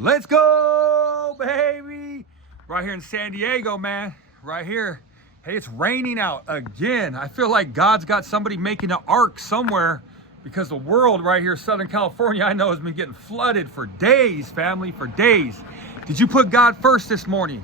Let's go, baby. Right here in San Diego, man. Right here. Hey, it's raining out again. I feel like God's got somebody making an ark somewhere because the world right here, Southern California, I know has been getting flooded for days, family, for days. Did you put God first this morning?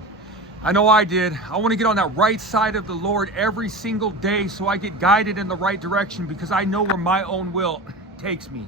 I know I did. I want to get on that right side of the Lord every single day so I get guided in the right direction because I know where my own will takes me.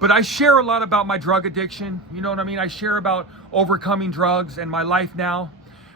But I share a lot about my drug addiction. You know what I mean? I share about overcoming drugs and my life now.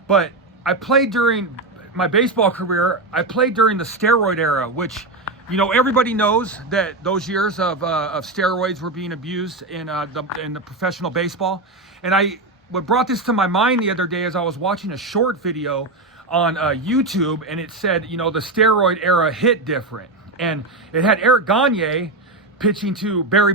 But I played during my baseball career, I played during the steroid era, which, you know, everybody knows that those years of steroids were being abused in the professional baseball. And what brought this to my mind the other day is I was watching a short video on YouTube, and it said, you know, the steroid era hit different. And it had Eric Gagne pitching to Barry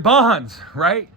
Bonds, right?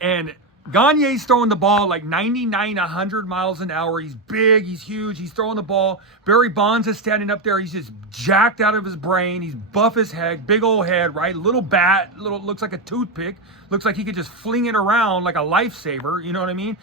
And Gagne's throwing the ball like 99, 100 miles an hour. He's big, he's huge, he's throwing the ball. Barry Bonds is standing up there. He's just jacked out of his brain. He's buff as heck, big old head, right? Little bat, looks like a toothpick. Looks like he could just fling it around like a lifesaver, you know what I mean?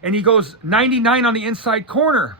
And he goes 99 on the inside corner,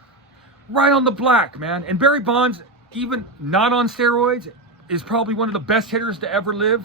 right on the black, man. And Barry Bonds, even not on steroids, is probably one of the best hitters to ever live.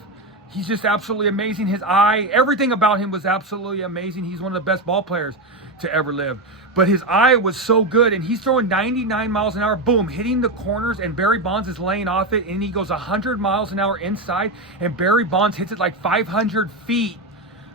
He's just absolutely amazing. His eye, everything about him was absolutely amazing. He's one of the best ball players to ever live. But his eye was so good, and he's throwing 99 miles an hour, boom, hitting the corners, and Barry Bonds is laying off it, and he goes 100 miles an hour inside, and Barry Bonds hits it like 500 feet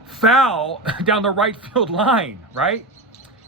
foul down the right field line, right?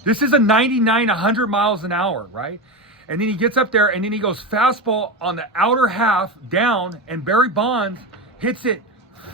This is a 99, 100 miles an hour, right? And then he gets up there, and then he goes fastball on the outer half down, and Barry Bonds hits it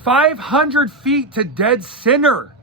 500 feet to dead center.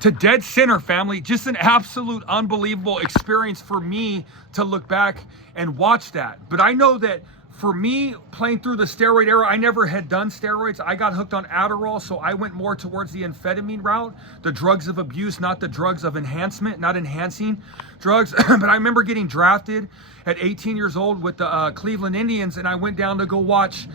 To dead center, family. Just an absolute unbelievable experience for me to look back and watch that. But I know that for me, playing through the steroid era, I never had done steroids. I got hooked on Adderall, so I went more towards the amphetamine route, the drugs of abuse, not the drugs of enhancement, not enhancing drugs. But I remember getting drafted at 18 years old with the Cleveland Indians, and I went down to go watch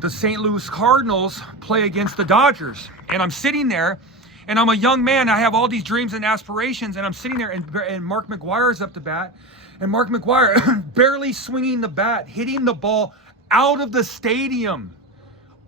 the St. Louis Cardinals play against the Dodgers. And I'm sitting there, and I'm a young man. I have all these dreams and aspirations, and I'm sitting there, and Mark McGwire's up to bat, and Mark McGwire barely swinging the bat, hitting the ball out of the stadium,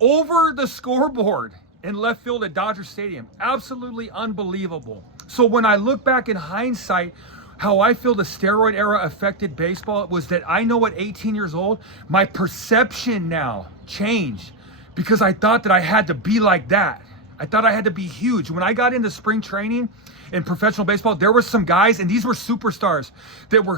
over the scoreboard in left field at Dodger Stadium. Absolutely unbelievable. So when I look back in hindsight, how I feel the steroid era affected baseball was that I know at 18 years old, my perception now changed because I thought that I had to be like that. I thought I had to be huge. When I got into spring training in professional baseball, there were some guys, and these were superstars, that were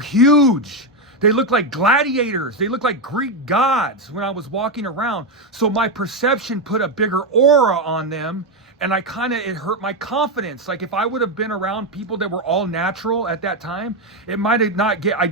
huge. They looked like gladiators. They looked like Greek gods when I was walking around. So my perception put a bigger aura on them, and it hurt my confidence. Like if I would have been around people that were all natural at that time, it might have not I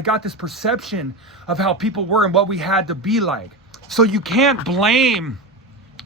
got this perception of how people were and what we had to be like. So you can't blame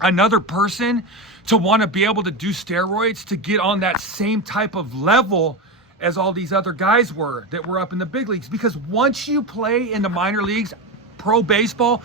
another person to want to be able to do steroids to get on that same type of level as all these other guys were that were up in the big leagues. Because once you play in the minor leagues, pro baseball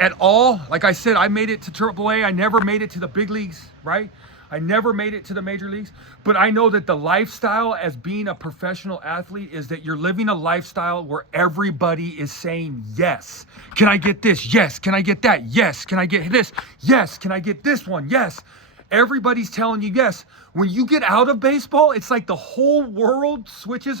at all, like I said, I made it to AAA. I never made it to the big leagues, right? I never made it to the major leagues. But I know that the lifestyle as being a professional athlete is that you're living a lifestyle where everybody is saying yes. Can I get this? Yes. Can I get that? Yes. Can I get this? Yes. Can I get this one? Yes. Everybody's telling you yes. When you get out of baseball, it's like the whole world switches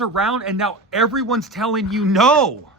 around, and now everyone's telling you no.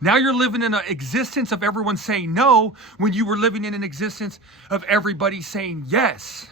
Now you're living in an existence of everyone saying no when you were living in an existence of everybody saying yes.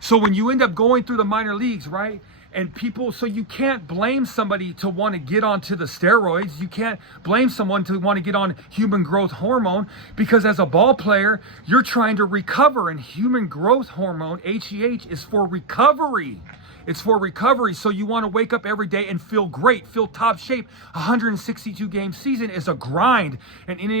So when you end up going through the minor leagues, right? And people, so you can't blame somebody to want to get onto the steroids. You can't blame someone to want to get on human growth hormone because as a ball player, you're trying to recover, and human growth hormone, HGH, is for recovery. It's for recovery. So you want to wake up every day and feel great, feel top shape. 162 game season is a grind. And any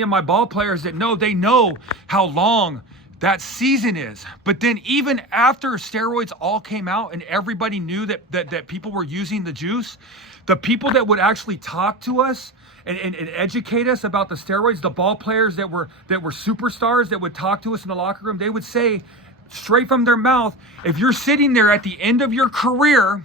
of my ball players that know, they know how long that season is. But then even after steroids all came out and everybody knew that people were using the juice, the people that would actually talk to us and educate us about the steroids, the ball players that were superstars that would talk to us in the locker room, they would say straight from their mouth, if you're sitting there at the end of your career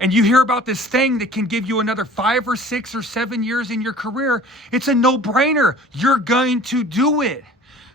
and you hear about this thing that can give you another 5 or 6 or 7 years in your career, it's a no-brainer. You're going to do it.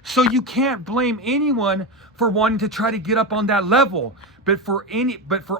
So you can't blame anyone for wanting to try to get up on that level. But for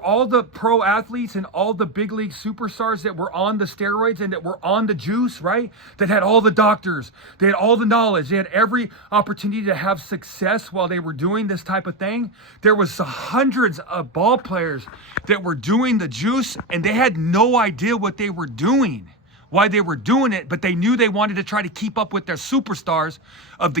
all the pro athletes and all the big league superstars that were on the steroids and that were on the juice, right? That had all the doctors, they had all the knowledge, they had every opportunity to have success while they were doing this type of thing. There was hundreds of ball players that were doing the juice and they had no idea what they were doing, why they were doing it, but they knew they wanted to try to keep up with their superstars of the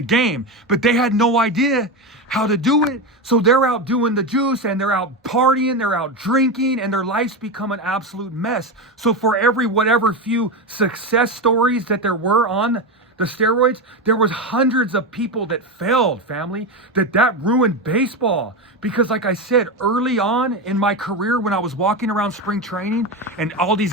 game, but they had no idea how to do it. So they're out doing the juice and they're out partying, they're out drinking, and their lives become an absolute mess. So for every whatever few success stories that there were on the steroids, there was hundreds of people that failed, family, that ruined baseball. Because like I said, early on in my career, when I was walking around spring training and all these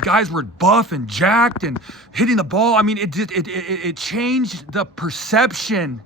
guys were buff and jacked and hitting the ball, I mean, it changed the perception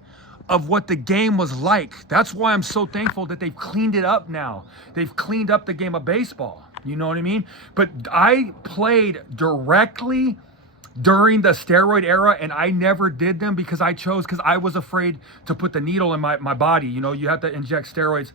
of what the game was like. That's why I'm so thankful that they've cleaned it up now. They've cleaned up the game of baseball. You know what I mean? But I played directly during the steroid era, and I never did them because I was afraid to put the needle in my body. You know, you have to inject steroids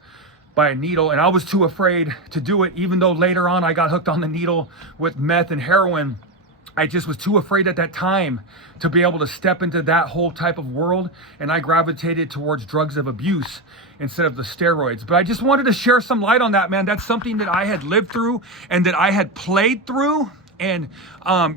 by a needle, and I was too afraid to do it, even though later on I got hooked on the needle with meth and heroin. I just was too afraid at that time to be able to step into that whole type of world, and I gravitated towards drugs of abuse instead of the steroids. But I just wanted to share some light on that, man. That's something that I had lived through and that I had played through. And,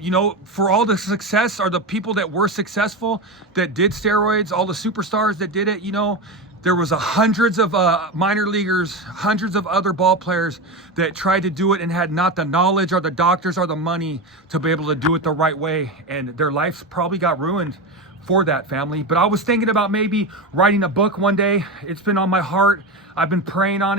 you know, for all the success, or the people that were successful that did steroids, all the superstars that did it, you know, there was hundreds of minor leaguers, hundreds of other ball players that tried to do it and had not the knowledge or the doctors or the money to be able to do it the right way. And their lives probably got ruined for that, family. But I was thinking about maybe writing a book one day. It's been on my heart. I've been praying on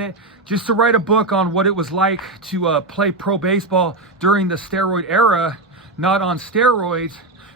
it, just to write a book on what it was like to play pro baseball during the steroid era, not on steroids,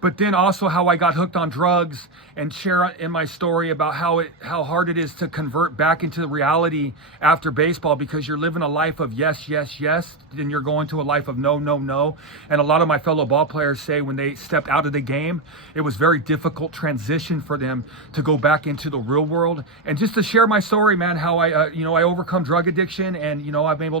but then also how I got hooked on drugs, and share in my story about how hard it is to convert back into reality after baseball, because you're living a life of yes, yes, yes, then you're going to a life of no, no, no. And a lot of my fellow ball players say when they stepped out of the game, it was very difficult transition for them to go back into the real world. And just to share my story, man, how I overcome drug addiction, and I'm able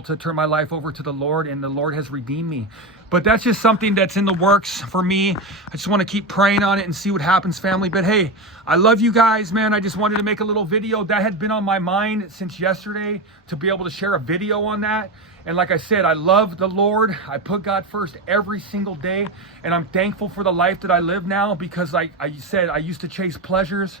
to turn my life over to the Lord, and the Lord has redeemed me. But that's just something that's in the works for me. I just want to keep praying on it and see what happens, family. But hey, I love you guys, man. I just wanted to make a little video that had been on my mind since yesterday, to be able to share a video on that. And like I said, I love the Lord. I put God first every single day. And I'm thankful for the life that I live now, because like I said, I used to chase pleasures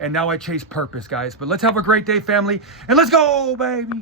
and now I chase purpose, guys. But let's have a great day, family. And let's go, baby.